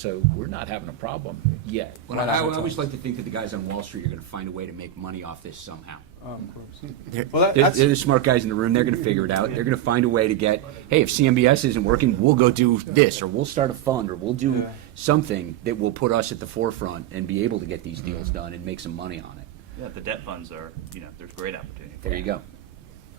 So we're not having a problem yet. Well, I always like to think that the guys on Wall Street are going to find a way to make money off this somehow. Of course. They're, Well, they're the smart guys in the room. They're going to figure it out. They're going to find a way to get, hey, if CMBS isn't working, we'll go do this, or we'll start a fund, or we'll do something that will put us at the forefront and be able to get these deals done and make some money on it. Yeah, the debt funds are, there's great opportunity. There you go.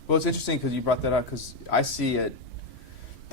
Well, it's interesting because you brought that up because I see it.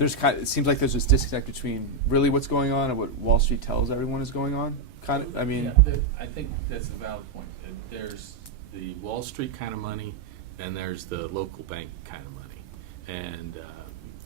It seems like there's this disconnect between really what's going on and what Wall Street tells everyone is going on. I mean, I think that's a valid point. There's the Wall Street kind of money, and there's the local bank kind of money. And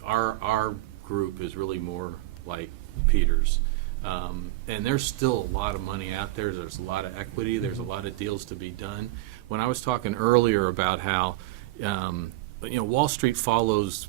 our group is really more like Peter's. And there's still a lot of money out there. There's a lot of equity. There's a lot of deals to be done. When I was talking earlier about how Wall Street follows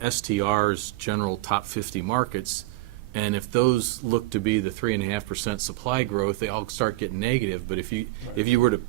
STR's general top 50 markets, and if those look to be the 3.5% supply growth, they all start getting negative. But if you were to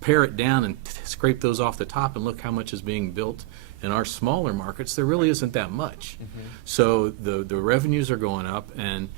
pare it down and scrape those off the top and look how much is being built in our smaller markets, there really isn't that much. So the revenues are going up, and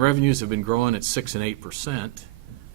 revenues have been growing at 6 and 8%,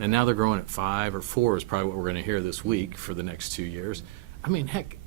and now they're growing at 5 or 4 is probably what we're going to hear this week for the next 2 years. I mean, heck,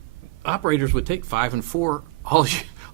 operators would take 5 and 4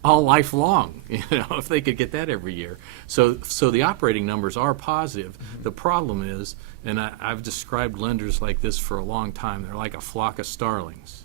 all life long, if they could get that every year. So the operating numbers are positive. The problem is, and I've described lenders like this for a long time, they're like a flock of starlings.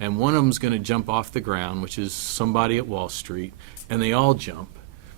And one of them's going to jump off the ground, which is somebody at Wall Street, and they all jump.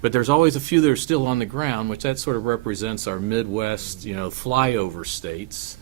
But there's always a few that are still on the ground, which that sort of represents our Midwest, flyover states.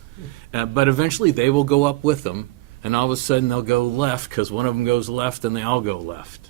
But eventually they will go up with them, and all of a sudden they'll go left because one of them goes left and they all go left.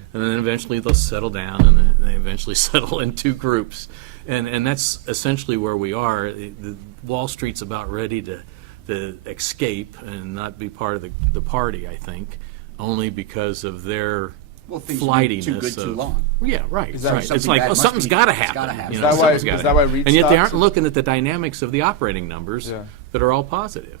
And then eventually they'll settle down, and then they eventually settle in 2 groups. And that's essentially where we are. The Wall Street's about ready to escape and not be part of the party, I think, only because of their Things flightiness. too good, too long. Yeah, right. Is that right. something It's like, bad well, must something's be- got to it's happen. gotta happen. Is that why- something's gotta is that why happen. REIT And yet they stocks aren't looking at the dynamics of the operating numbers that are all positive.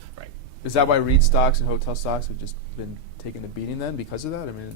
Right. is that why REIT stocks and hotel stocks have just been taking a beating then because of that? I mean,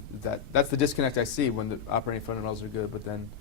that's the disconnect I see when the operating fundamentals are good, but then,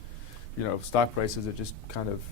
stock prices are just kind of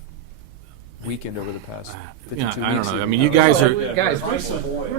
weakened over the past 52 Yeah, weeks. I don't know. I even. mean, you guys are. Guys, we're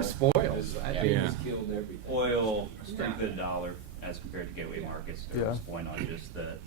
spoiled. I think Yeah. it's killed everything. Oil, strength of the dollar as compared to gateway markets. There Yeah. was a point on just the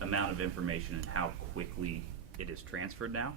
amount of information and how quickly it is transferred now.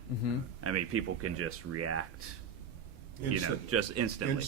I mean, people can just react, just instantly.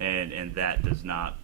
And that does not,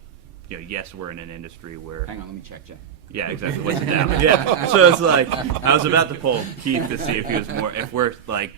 yes, we're in an industry where. Hang on, let me check, Jeff. Yeah, exactly. What's it down? Yeah. So it's like I was about to pull Keith to see if he was if we're like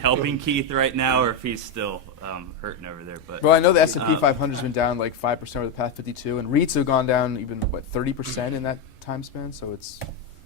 helping Keith right now, or if he's still hurting over there. But Well, I know the S&P 500 has been down like 5% over the past 52, and REITs have gone down even 30% in that time span. So it's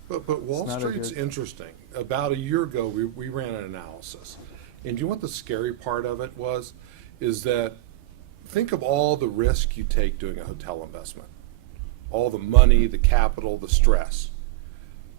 But Wall not a Street's good- interesting. About a year ago, we ran an analysis. And do you know what the scary part of it was? Is that think of all the risk you take doing a hotel investment. All the money, the capital, the stress.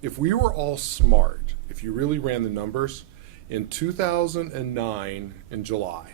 If we were all smart, if you really ran the numbers, in 2009 in July,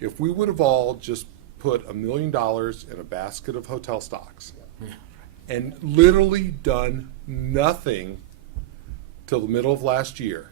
if we would have all just put $1 million in a basket of hotel stocks and literally done nothing till the middle of last year,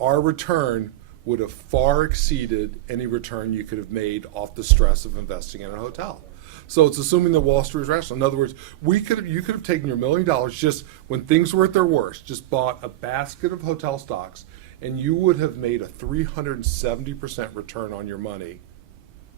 our return would have far exceeded any return you could have made off the stress of investing in a hotel. So it's assuming that Wall Street is rational. In other words, you could have taken your $1 million just when things were at their worst, just bought a basket of hotel stocks, and you would have made a 370% return on your money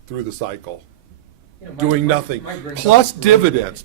through the cycle, doing nothing, plus dividends,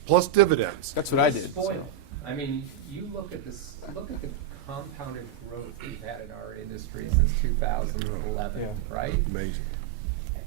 that's what I did. Spoiled. So. I mean, you look at this. Look at the compounded growth we've had in our industry since 2011, Yeah. right? Amazing.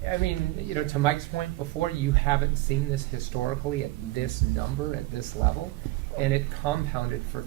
I mean, to Mike's point before, you haven't seen this historically at this number, at this level, and it compounded for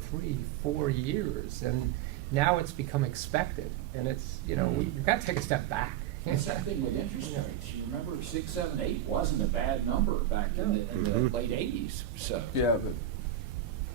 3-4 years, and now it's become expected, and it's, we've got to take a step back. The same thing with interest rates. You remember 6, 7, 8 wasn't a bad number back in the late 80s. So Yeah, but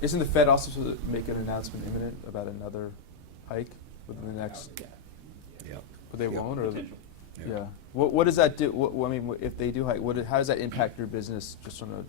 isn't the Fed also supposed to make an announcement imminent about another hike within the next? Yep. But they won't, or potential. yeah. What does that do? I mean, if they do hike, how does that impact your business just on a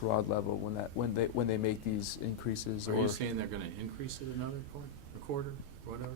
broad level when they make these increases? Are or you saying they're going to increase it another point, a quarter? whatever?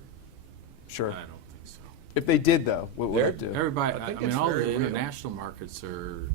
Sure. I don't think so. If they did, though, what would it do? Everybody, I I think mean, it's all very the real. international markets are,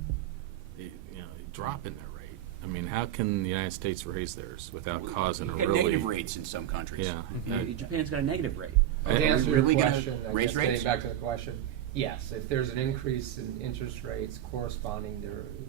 dropping their rate. I mean, how can the United States raise theirs without causing a You got really? negative rates in some countries. Yeah. Japan's got a negative rate. To Are we answer your really gonna question, I raise guess rates? getting back to the question, yes, if there's an increase in interest rates corresponding,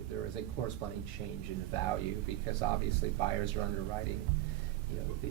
there is a corresponding change in value, because obviously buyers are underwriting,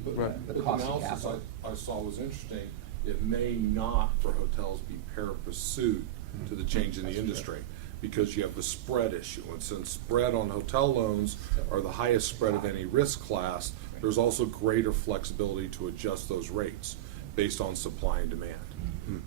Right. the But cost of analysis capital. I saw was interesting. It may not for hotels be pari pursuit to the change in the industry, because you have the spread issue. And since spread on hotel loans are the highest spread of any risk class, there's also greater flexibility to adjust those rates based on supply and demand.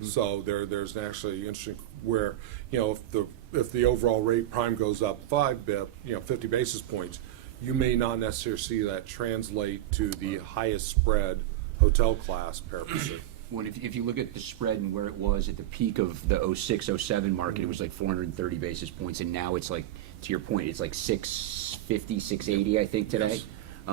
So there's actually interesting where, if the overall rate prime goes up 50 basis points, you may not necessarily see that translate to the highest spread hotel class pari pursuit. When if you look at the spread and where it was at the peak of the 06, 07 market, it was like 430 basis points, and now it's like, to your point, it's like 650, 680, I think, today. So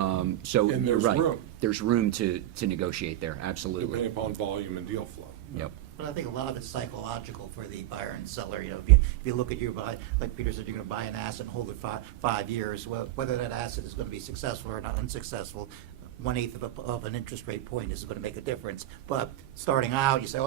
And you're there's right. room. There's room to negotiate there, absolutely. Depending upon volume and deal flow. Yep. But I think a lot of it's psychological for the buyer and seller. If you look at your buy, like Peter said, you're going to buy an asset and hold it five years. Well, whether that asset is going to be successful or not unsuccessful, 1/8 of an interest rate point is going to make a difference. But starting out, you say,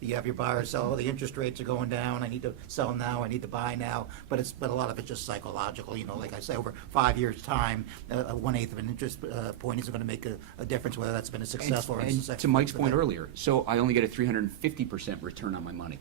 you have your buyer sell, the interest rates are going down, I need to sell now, I need to buy now. But a lot of it's just psychological. Like I say, over 5 years' time, 1/8 of an interest point is going to make a difference, whether that's been a successful or And unsuccessful. to Mike's point earlier, so I only get a 350% return on my money.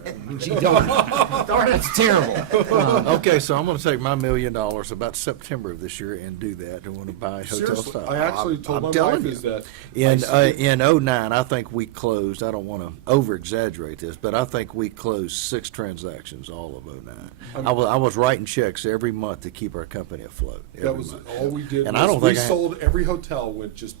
Gee darn. That's terrible. Okay, so I'm gonna take my $1 million about September of this year and do that. I wanna buy hotel Seriously, stock. I actually told I'm my telling wife you. is that In 09, I think we closed, I don't wanna over-exaggerate this, but I think we closed 6 transactions all of 09. I was writing checks every month to keep our company afloat. that every was month. all we did. And I don't we think I- sold every hotel went just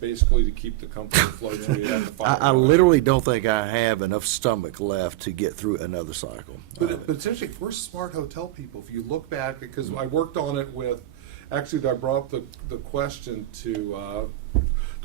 basically to keep the company afloat. So we had to fire I them. literally don't think I have enough stomach left to get through another cycle. But it's interesting, we're smart hotel people. If you look back, because I worked on it with, actually, I brought up the question to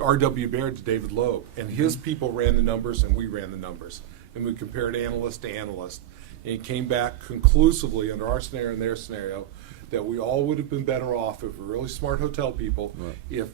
R.W. Baird, to David Loeb, and his people ran the numbers and we ran the numbers. And we compared analyst to analyst. And it came back conclusively under our scenario and their scenario that we all would have been better off if we're really smart hotel people, if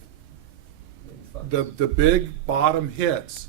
the big bottom hits,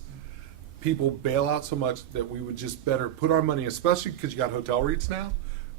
people bail out so much that we would just better put our money, especially because you got hotel REITs now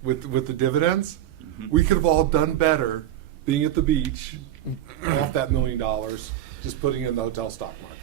with the dividends. We could have all done better being at the beach off that $1 million, just putting it in the hotel stock market.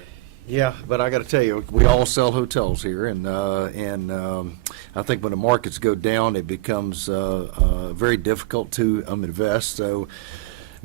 Yeah, but I got to tell you, we all sell hotels here, and I think when the markets go down, it becomes very difficult to invest. So,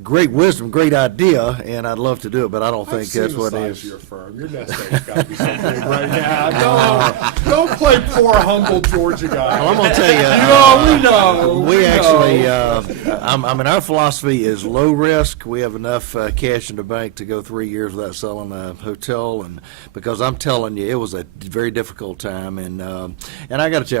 great wisdom, great idea, and I'd love to do it, but I don't think that's what it I've is. seen the size of your firm. Your nest egg's got to be so big right now. Don't play poor, humble Georgia guy. Well, I'm going to tell you. We know. We actually, I mean, our philosophy is low risk. We have enough cash in the bank to go 3 years without selling a hotel, and because I'm telling you, it was a very difficult time. And I got to tell you,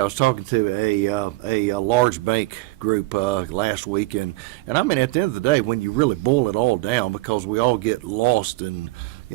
I was talking to a large bank group last week, and I mean, at the end of the day, when you really boil it all down, because we all get lost in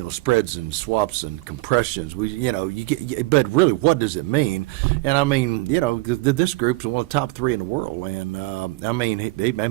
spreads and swaps and compressions. But really, what does it mean? And I mean, this group's one of the top 3 in the world. And I mean,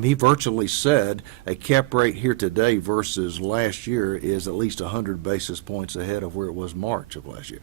he virtually said a cap rate here today versus last year is at least 100 basis points ahead of where it was March of last year.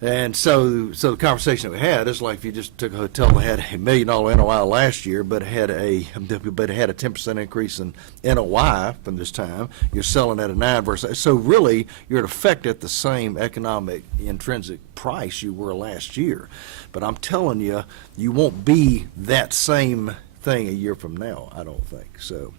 And so the conversation we had is like if you just took a hotel that had $1 million NOI last year, but had a 10% increase in NOI from this time, you're selling at a 9 versus. So really, you're in effect at the same economic intrinsic price you were last year. But I'm telling you, you won't be that same thing a year from now, I don't think. So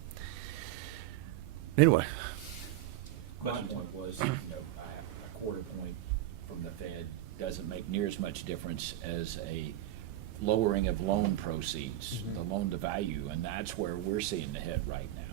anyway. My point was, a quarter point from the Fed doesn't make near as much difference as a lowering of loan proceeds, the loan to value, and that's where we're seeing the hit right now.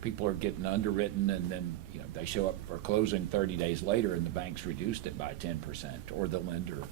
People are getting underwritten, and then they show up for closing 30 days later, and the bank's reduced it by 10%, or the lender.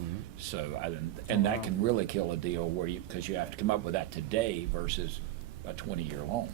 And that can really kill a deal because you have to come up with that today versus a 20-year loan.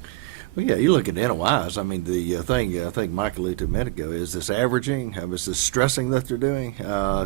Well, yeah, you look at NOIs. I mean, the thing I think Mike alluded to a minute ago is this averaging, is this stressing that they're doing.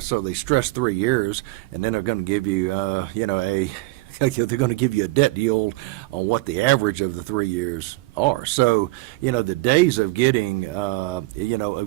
So they stress 3 years, and then they're going to give you, they're going to give you a debt yield on what the average of the 3 years are. So, the days of getting,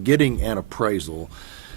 getting an appraisal,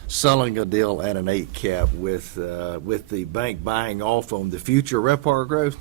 selling a deal at an 8 cap with the bank buying off on the future RevPAR growth,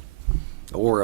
or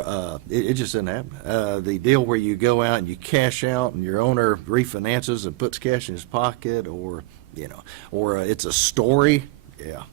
it just didn't happen. The deal where you go out and you cash out and your owner refinances and puts cash in his pocket, or it's a story. Yeah,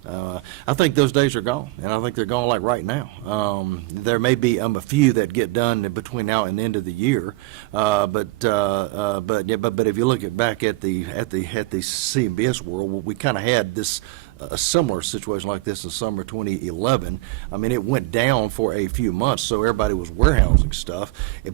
I think those days are gone, and I think they're gone like right now. There may be a few that get done between now and the end of the year, but if you look back at the CMBS world, we kind of had this. A similar situation like this in summer 2011. I mean, it went down for a few months, so everybody was warehousing stuff,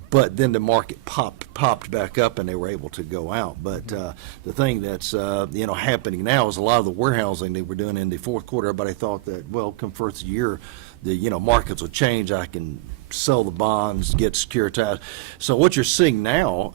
but then the market popped back up, and they were able to go out. But the thing that's happening now is a lot of the warehousing they were doing in the fourth quarter. Everybody thought that, well, come first year, the markets will change. I can sell the bonds, get securitized. So what you're seeing now,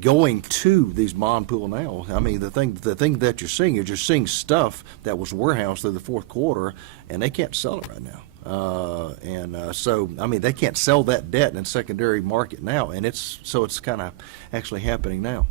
going to these bond pool now, I mean, the thing that you're seeing is you're seeing stuff that was warehoused through the fourth quarter, and they can't sell it right now. So, I mean, they can't sell that debt in the secondary market now, and it's kind of actually happening now.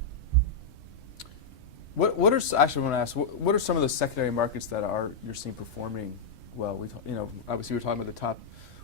What are actually I want to ask? What are some of the secondary markets that you're seeing performing well? Obviously we're talking about the top.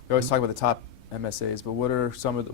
We always talk about the top MSAs, but what are some of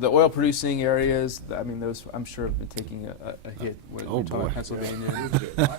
the oil producing areas? I mean, those I'm sure have been taking a hit. We're talking about Pennsylvania.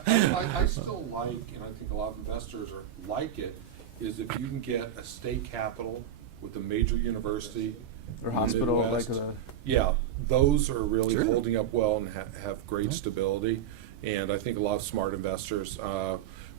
I still like, and I think a lot of investors like it, is if you can get a state capital with a major university Or in the hospital, Midwest. like Yeah, those are really Sure. holding up well and have great stability. And I think a lot of smart investors.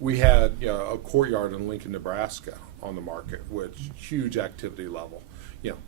We had a Courtyard in Lincoln, Nebraska on the market, which huge activity level.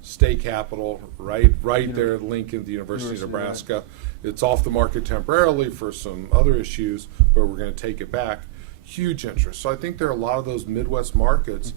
State capital, right there at Lincoln, the University of Nebraska. It's off the market temporarily for some other issues, but we're going to take it back. Huge interest. So I think there are a lot of those Midwest markets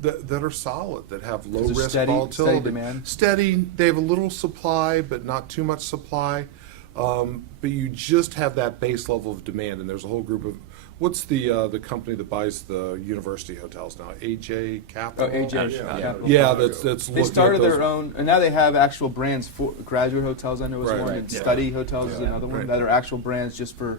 that are solid, that have low risk volatility. Steady demand. Steady. They have a little supply, but not too much supply. But you just have that base level of demand, and there's a whole group of. What's the company that buys the university hotels now? AJ Capital. Oh, AJ Capital. Yeah, that's. They started their own, and now they have actual brands for graduate hotels. I know is Right. one, Right. and Yeah. study hotels is another one Right. that are actual brands just for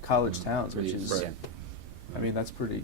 college towns, which is, Right. I mean, that's pretty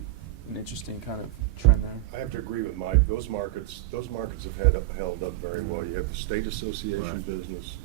an interesting kind of trend there. I have to agree with Mike. Those markets have held up very well. You have the state association business,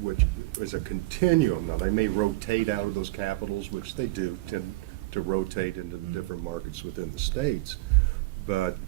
which is a continuum. Now, they may rotate out of those capitals, which they do tend to rotate into the different markets within the states. But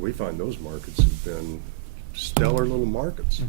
we find those markets have been stellar little markets.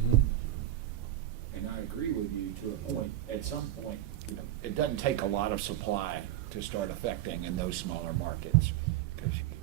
And I agree with you to a point. At some point, it doesn't take a lot of supply to start affecting in those smaller markets.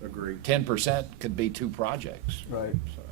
Agreed. 10% could be 2 projects. Right. So,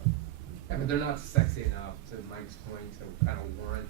I mean, they're not sexy enough, to Mike's point, to kind of warrant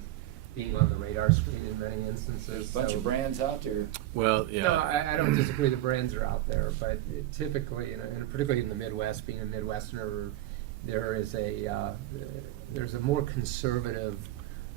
being on the radar screen in many instances. there's a bunch So- of brands out there. Well, yeah. No, I don't disagree the brands are out there, but typically, and particularly in the Midwest, being a Midwesterner, there is there's a more conservative,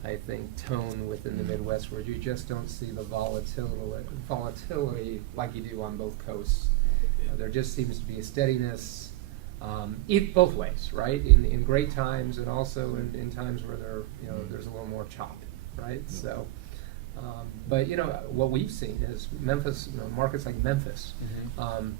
I think, tone within the Midwest where you just don't see the volatility like you do on both coasts. There just seems to be a steadiness, both ways, right? In great times and also in times where there's a little more chop, right? So, but what we've seen is Memphis, markets like Memphis,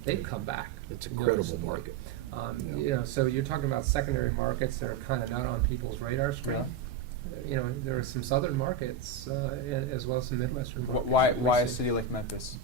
they've come back. It's a credible noticeably. market. So you're talking about secondary markets that are kind of not on people's radar screen. There are some southern markets as well as some Midwestern markets. Why that we're a seeing. city like Memphis?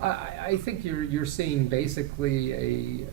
I think you're seeing basically a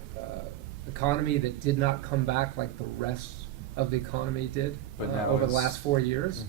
economy that did not come back like the rest of the economy did But now over the it's- last 4 years.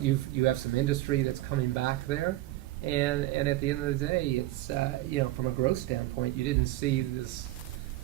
You have some industry that's coming back there, and at the end of the day, it's from a growth standpoint, you didn't see this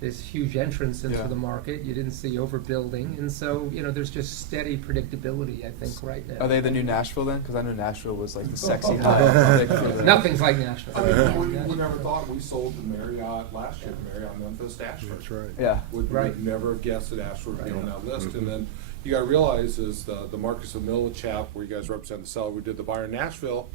this huge entrance into Yeah. the market. You didn't see overbuilding, and so, you know, there's just steady predictability, I think, right now. Are they the new Nashville then? Because I know Nashville was like the sexy high. Nothing's like Nashville. I mean, we never thought, we sold to Marriott last year, Marriott Memphis, Ashford. That's right. Yeah. Would Right. never have guessed that Ashford would be on Right. that list. And then you gotta realize is the Marcus of Millichap, where you guys represent the seller, we did the buyer in Nashville,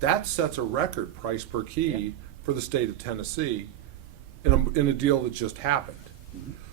that sets a record price per key for the state of Tennessee in a deal that just happened.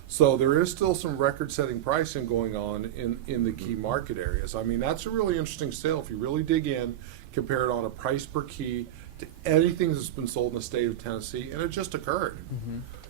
So there is still some record-setting pricing going on in the key market areas. I mean, that's a really interesting sale. If you really dig in, compare it on a price per key to anything that's been sold in the state of Tennessee, and it just occurred.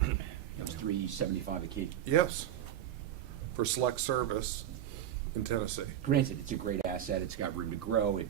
It was $375 a key. Yes, for select service in Tennessee. Granted, it's a great asset. It's got room to grow.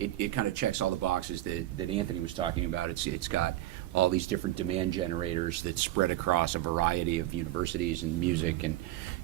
It kind of checks all the boxes that Anthony was talking about. It's got all these different demand generators that spread across a variety of universities and music and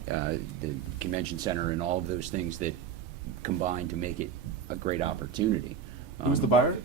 the convention center and all of those things that combine to make it a great opportunity. Who's the buyer?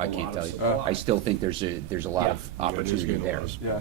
I can't tell you. Oh. I still think there's a lot of opportunity there. Yeah.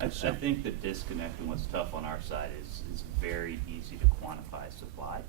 I think the disconnect and what's tough on our side is very easy to quantify supply,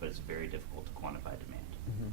but it's very difficult to quantify demand.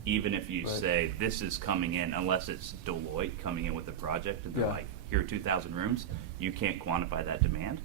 Even if you Right. say this is coming in, unless it's Deloitte coming in with a project and they're Yeah. like, here are 2,000 rooms, you can't quantify that demand.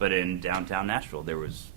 But in downtown Nashville, there was,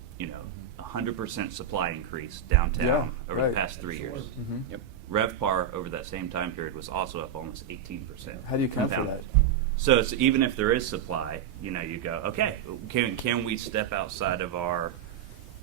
100% supply increase downtown Yeah, over right. the past 3 years. Yep. RevPAR over that same time period was also up almost 18%. How do you account for compounded. that? So it's, even if there is supply, you go, okay, can we step outside of our,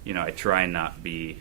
I try and not be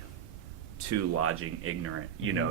too lodging ignorant,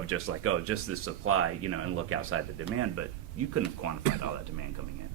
just like, oh, just the supply, and look outside the demand, but you couldn't have quantified all that demand coming in.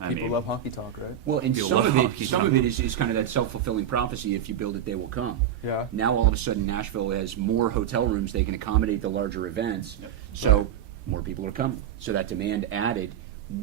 I People mean, love honky tonk, right? Well, and People some love of it, honky some tonk. of it is kind of that self-fulfilling prophecy. If you build it, they will come. Yeah. Now all of a sudden, Nashville has more hotel rooms. They can accommodate the larger events. Yep. So more people are coming. So that demand added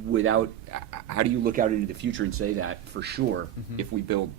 without. How do you look out into the future and say that for sure? If we build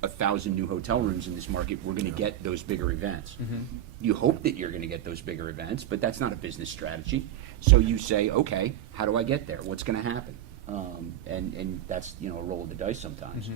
1,000 new hotel rooms in this market, we're going to get those bigger events. You hope that you're going to get those bigger events, but that's not a business strategy. So you say, okay, how do I get there? What's going to happen? And that's a roll of the dice sometimes.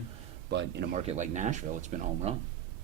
But in a market like Nashville, it's been a home run.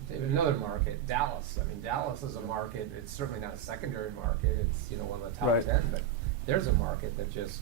David, another market, Dallas. I mean, Dallas is a market, it's certainly not a secondary market, it's, one of the top Right. 10, but there's a market that just,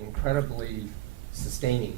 incredibly sustaining,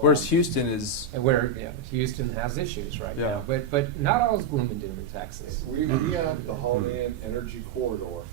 Whereas Houston is. and where, Houston has issues right Yeah. now, but not all is gloom and doom in Texas. We have the Holiday Inn Energy Corridor.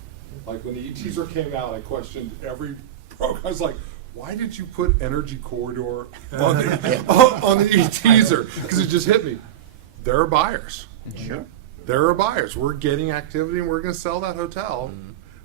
Like when the e-teaser came out, I questioned every program. I was like, why did you put Energy Corridor on the e-teaser? Because it just hit me. There are buyers. Sure. There are buyers. We're getting activity and we're going to sell that hotel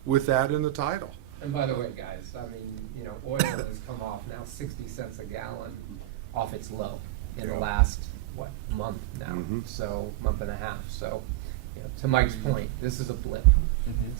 with that in the title. And by the way, guys, I mean, oil has come off now 60 cents a gallon off its low in the Yeah. last, month now, so month and a half. So, to Mike's point, this is a blip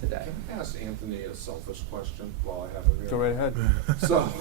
today. Can I ask Anthony a selfish question while I have him here? Go right ahead. So,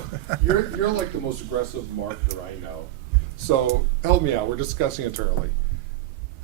you're like the most aggressive marketer I know. So, help me out. We're discussing internally.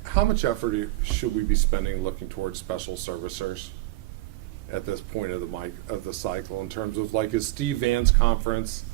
How much effort should we be spending looking towards special servicers at this point of the cycle in terms of is Steve Vann's conference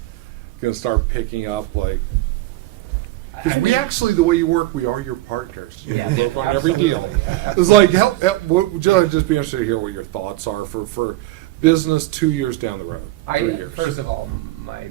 going to start picking up because we actually, the way you work, we are your partners. Yeah, We work on every deal. absolutely. It's like, I'd just be interested to hear what your thoughts are for business 2 years down the road, 3 years. First of all, my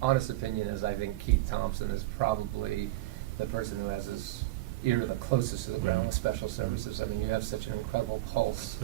honest opinion is I think Keith Thompson is probably the person who has his ear the closest to the ground with special services. I mean, you have such an incredible pulse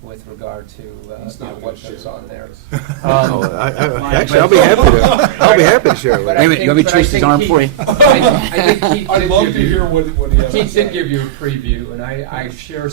with regard to He's not what gonna goes share on it there. with us. Actually, I'll be happy to. I'll be happy to share it with But you. I Wait a minute, you want me to think- twist his arm for you? I think Keith I'd did love give to you- hear what he has to Keith did say. give you a preview, and I share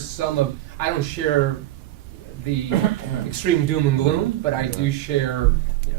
I don't share the extreme doom and gloom, but I do share,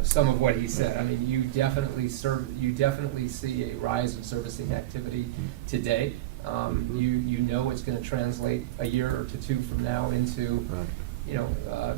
some of what he said. I mean, you definitely see a rise in servicing activity today. You know it's going to translate a year or two from now into,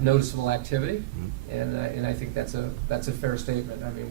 noticeable activity, and I think that's a fair statement. I mean,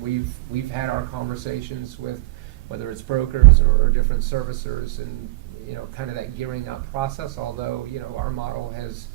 we've had our conversations with whether it's brokers or different servicers, and kind of that gearing up process. Although our model has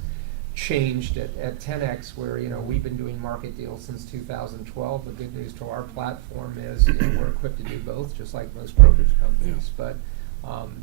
changed at 10X, where, you know, we've been doing market deals since 2012. The good news to our platform is, you know, we're equipped to do both, just like most brokerage companies. But,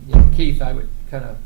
you know, Keith, I would kind of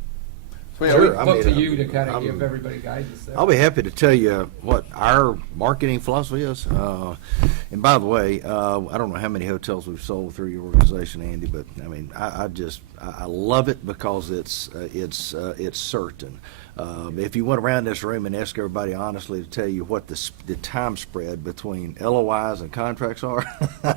Sure, I look to mean, you to kind of I'm- give everybody guidance there. I'll be happy to tell you what our marketing philosophy is. And by the way, I don't know how many hotels we've sold through your organization, Andy, but I mean, I love it because it's certain. If you went around this room and asked everybody honestly to tell you what the time spread between LOIs and contracts are,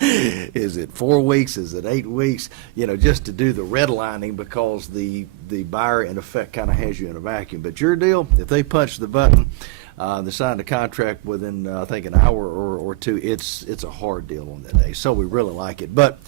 is it 4 weeks? Is it 8 weeks? You know, just to do the redlining because the buyer in effect kind of has you in a vacuum. But your deal, if they punch the button, they sign the contract within I think an hour or two. It's a hard deal on that day. So we really like it. But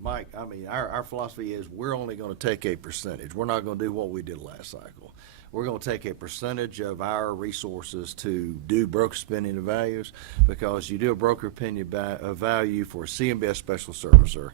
Mike, I mean, our philosophy is we're only going to take a percentage. We're not going to do what we did last cycle. We're going to take a percentage of our resources to do broker opinion of values, because you do a broker opinion of value for a CMBS special servicer.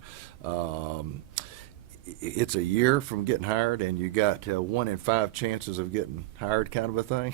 It's a year from getting hired, and you got 1 in 5 chances of getting hired, kind of a thing.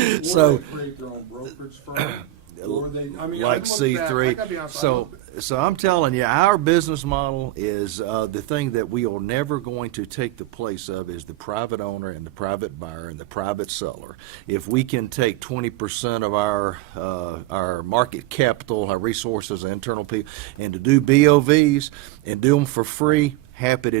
So, Or they create their own brokerage firm, or they, I mean, like I looked at- I C3. gotta be honest, I So, looked- so I'm telling you, our business model is the thing that we are never going to take the place of is the private owner and the private buyer and the private seller. If we can take 20% of our market capital, our resources, internal people, and to do BOVs and do them for free, happy to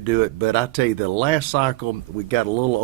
do it. But I tell you, the last cycle we got a little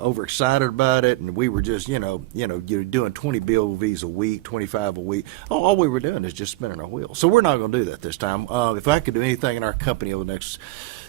overexcited about it, and we were just, you're doing 20 BOVs a week, 25 a week. All we were doing is just spinning our wheels. So we're not going to do that this time. If I could do anything in our company over the next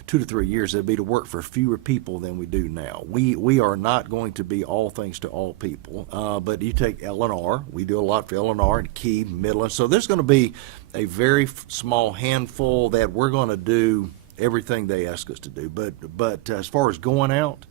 2 to 3 years, it'd be to work for fewer people than we do now. We are not going to be all things to all people. But you take L&R, we do a lot for L&R and Key, Midland. So there's going to be a very small handful that we're going to do everything they ask us to do. But as far as going out,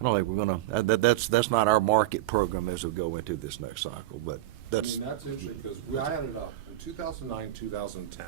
I don't think we're going to. That's not our market program as we go into this next cycle. But that's interesting, because I added up in 2009, 2010.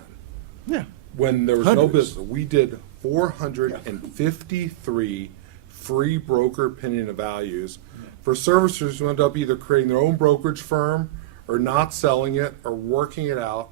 yeah. When there was no Hundreds. business, we did 453 free broker opinion of values for servicers who end up either creating their own brokerage firm or not selling it or working it out.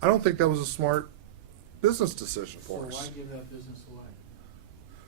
I don't think that was a smart business decision So for why us. give that business away?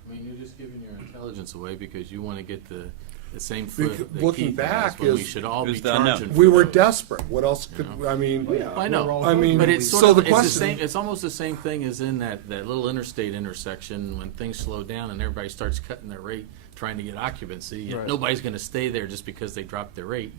I mean, you're just giving your intelligence away because you want to get the same foot that Looking Keith has, back when we is- should all be Who's the unknown? charging We for were those. desperate. What else could, I mean, I know. I mean, But it's sort so of, the it's the question. same, it's almost the same thing as in that little interstate intersection when things slow down and everybody starts cutting their rate, trying to get occupancy. Right. Nobody's gonna stay there just because they dropped their rate.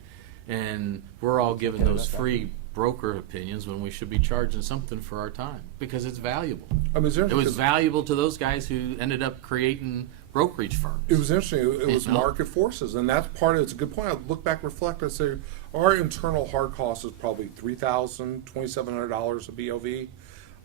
And we're all given those free broker opinions when we should be charging something for our time, because it's valuable. I mean, it's It interesting was 'cause valuable to those guys who ended up creating brokerage firms. it was interesting. It was You know? market forces, and that's part of it. It's a good point. I look back, reflect. I say our internal hard cost is probably $2,700 a BOV.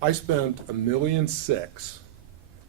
I spent $1.6 million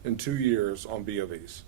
in 2 years on BOVs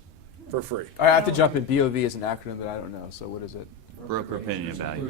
for free. I have to jump in. BOV is an acronym that I don't know. So what is it? Broker opinion of value.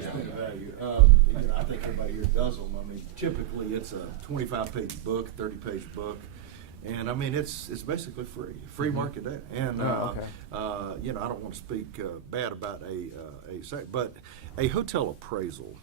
I think everybody here does them. I mean, typically it's a 25-page book, 30-page book. And I mean, it's basically free market data. And, Oh, I don't want to speak bad about a site, but a hotel appraisal,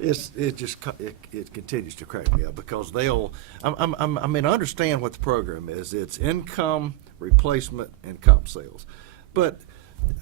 it continues to crack me up, because I understand what the program is. It's income, replacement, and comp sales. But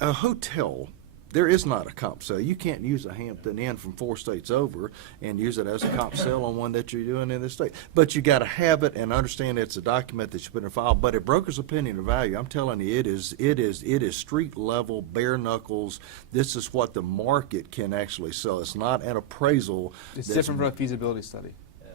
a hotel, there is not a comp sale. You can't use a Hampton Inn from 4 states over and use it as a comp sale on one that you're doing in this state. But you got to have it and understand it's a document that you put in a file. But a broker's opinion of value, I'm telling you, it is street level, bare knuckles. This is what the market can actually sell. It's not an appraisal. It's that's- different from a feasibility study.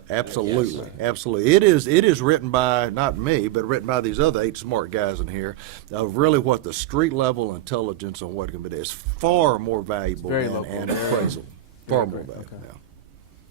Absolutely, absolutely. It is written by, not me, but written by these other 8 smart guys in here, of really what the street level intelligence on what it can be. It's far more valuable very than local. an appraisal. Far more great, valuable. okay. Yeah.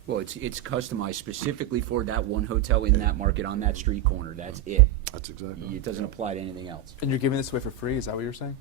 Well, it's customized specifically for that one hotel in that market on that street corner. That's it. That's exactly. It doesn't apply to anything else. And you're giving this away for free? Is that what you're saying?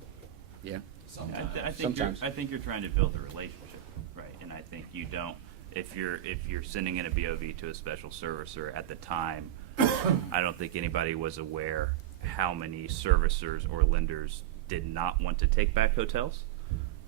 Yeah. I think Sometimes. I think you're trying to build a relationship, right? And I think you don't. If you're sending in a BOV to a special servicer at the time, I don't think anybody was aware how many servicers or lenders did not want to take back hotels.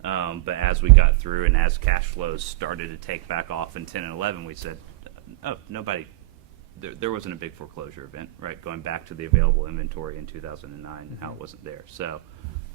But as we got through and as cash flows started to take back off in 10 and 11, we said, oh, nobody, there wasn't a big foreclosure event, right? Going back to the available inventory in 2009 and how it wasn't there. So,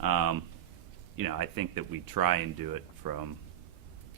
you know, I think that we try and do it from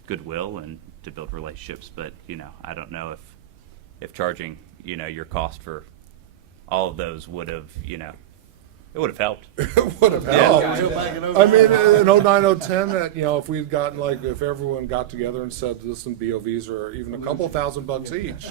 goodwill and to build relationships. But, you know, I don't know if charging, you know, your cost for all of those would have, you know, it would have helped. Would have helped. I mean, in 09, 010, that, you know, if we'd gotten, like, if everyone got together and said, listen, BOVs are even a couple $1,000 each,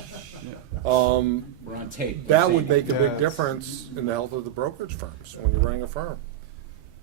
We're on tape. that would make a Yeah. big difference in the health of the brokerage firms when you're running a firm.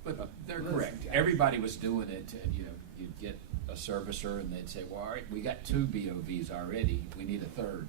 But they're correct. Everybody was doing it, and, you know, you'd get a servicer and they'd say, well, all right, we got 2 BOVs already, we need a third.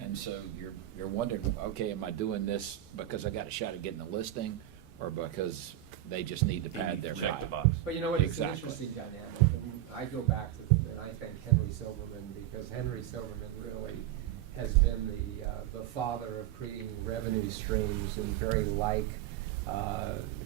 And so you're wondering, okay, am I doing this because I got a shot at getting a listing, or because they just need to pad their Check the file? box. But you know what, it's an Exactly. interesting dynamic, and I go back to, and I thank Henry Silverman, because Henry Silverman really has been the father of creating revenue streams in very like,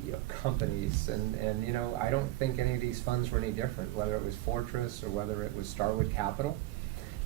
you know, companies, and, you know, I don't think any of these funds were any different, whether it was Fortress or whether it was Starwood Capital.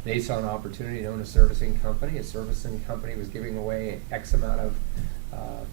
They saw an opportunity to own a servicing company was giving away X amount of,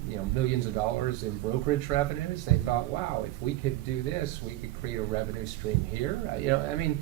you know, millions of dollars in brokerage revenues. They thought, wow, if we could do this, we could create a revenue stream here. You know, I mean,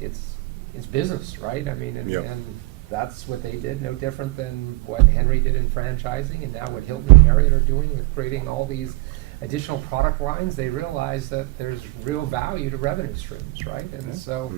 it's business, right? I mean, Yep. and that's what they did, no different than what Henry did in franchising, and now what Hilton and Marriott are doing with creating all these additional product lines. They realize that there's real value to revenue streams, right? And so,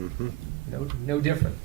no different,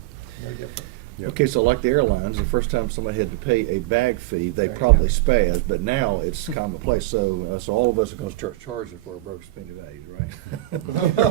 no different. Okay, so like the airlines, the first time somebody had to pay a bag fee, they There you probably go. spazzed, but now it's commonplace. So all of us are going to start charging for a broker's penny value, right?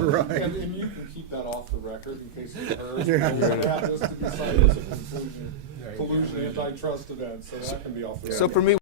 Right. And you can keep that off the record in case it's heard. We don't have this to be cited as a collusion antitrust event, so that can be off the record. So for me,